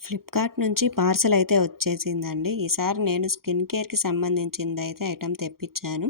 Flipkart నుంచి parcel అయితే వచ్చేసిందండి. ఈసారి నేను స్కిన్ కేర్‌కి సంబంధించిందైతే ఐటెమ్ తెప్పించాను.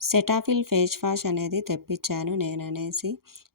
సెటాఫిల్ ఫేస్ వాష్ అనేది తెప్పించాను నేననేసి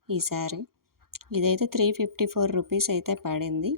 ఈసారి. ఇదైతే 354 రూపీస్ అయితే పడింది.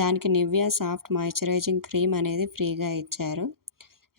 దానికి నివియా సాఫ్ట్ మాయిశ్చరైజింగ్ క్రీమ్ అనేది ఫ్రీగా ఇచ్చారు.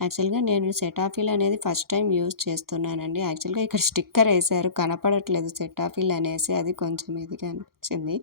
యాక్చువల్‌గా నేను సెటాఫిల్ అనేది ఫస్ట్ టైం యూజ్ చేస్తున్నానండి. యాక్చువల్‌గా ఇక్కడ స్టిక్కర్ ఏసారు కనపడట్లేదు సెటాఫిల్ అనేసి, అది కొంచెం ఇదిగా అనిపించింది.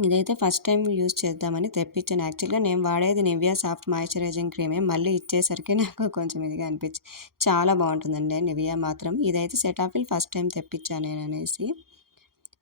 ఇదైతే ఫస్ట్ టైం యూజ్ చేద్దామని తెప్పించాను. యాక్చువల్‌గా నేను వాడేది నివియా సాఫ్ట్ మాయిశ్చరైజింగ్ క్రీమే. మళ్ళీ ఇచ్చేసరికి నాకు కొంచెం ఇదిగా అనిపించింది. చాలా బాగుంటుందండి నివియా మాత్రం. ఇదైతే సెటాఫిల్ ఫస్ట్ టైం తెప్పించాను నేననేసి.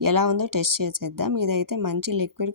ఎలా ఉందో టెస్ట్ చేసేద్దాం. ఇదైతే మంచి లిక్విడ్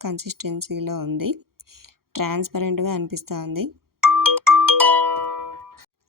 కన్సిస్టెన్సీలో ఉంది. ట్రాన్స్పరెంట్గా అనిపిస్తుంది.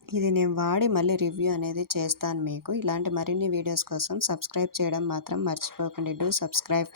ఇది నేను వాడి మళ్ళీ రివ్యూ అనేది చేస్తాను మీకు. ఇలాంటి మరిన్ని వీడియోస్ కోసం సబ్స్క్రైబ్ చేయడం మాత్రం మర్చిపోకండి. Do subscribe.